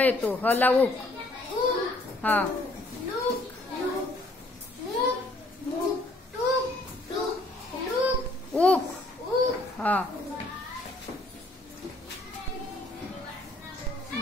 येतो. हला उक. हा. उक. हा.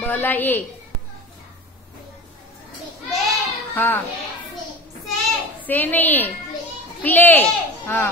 बला ए. हा. से नहीं है. क्ले. हा.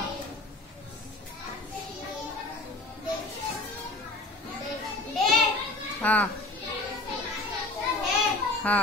हा. हा.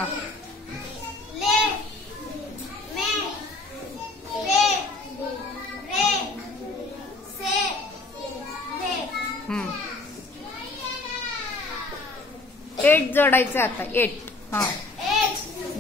एट जोडायचं आता. एट. हा.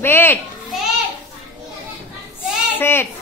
बेट. सेट.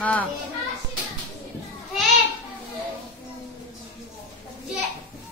हा.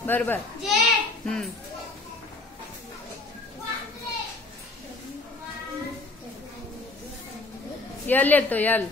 बरोबर. यल येतो. यल.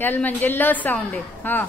यल म्हणजे ल साऊंड आहे. हा.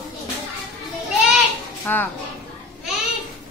हा.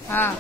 हा.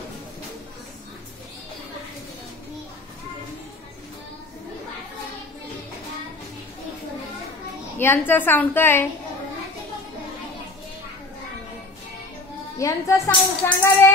यांचा साऊंड काय? यांचा साऊंड सांगा रे.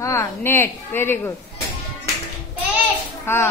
हा. नेट. Very good. हा.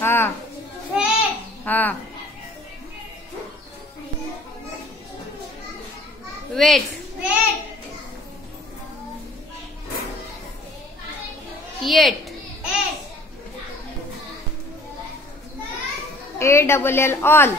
हा. हा. Wet. Yet. A double L. All.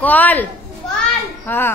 Call. हा.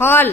Hall.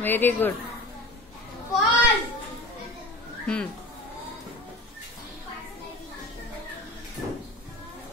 Very good.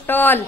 Tall.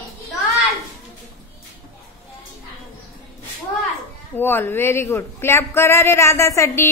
Wall. Very good. Clap करा रे राधासाठी.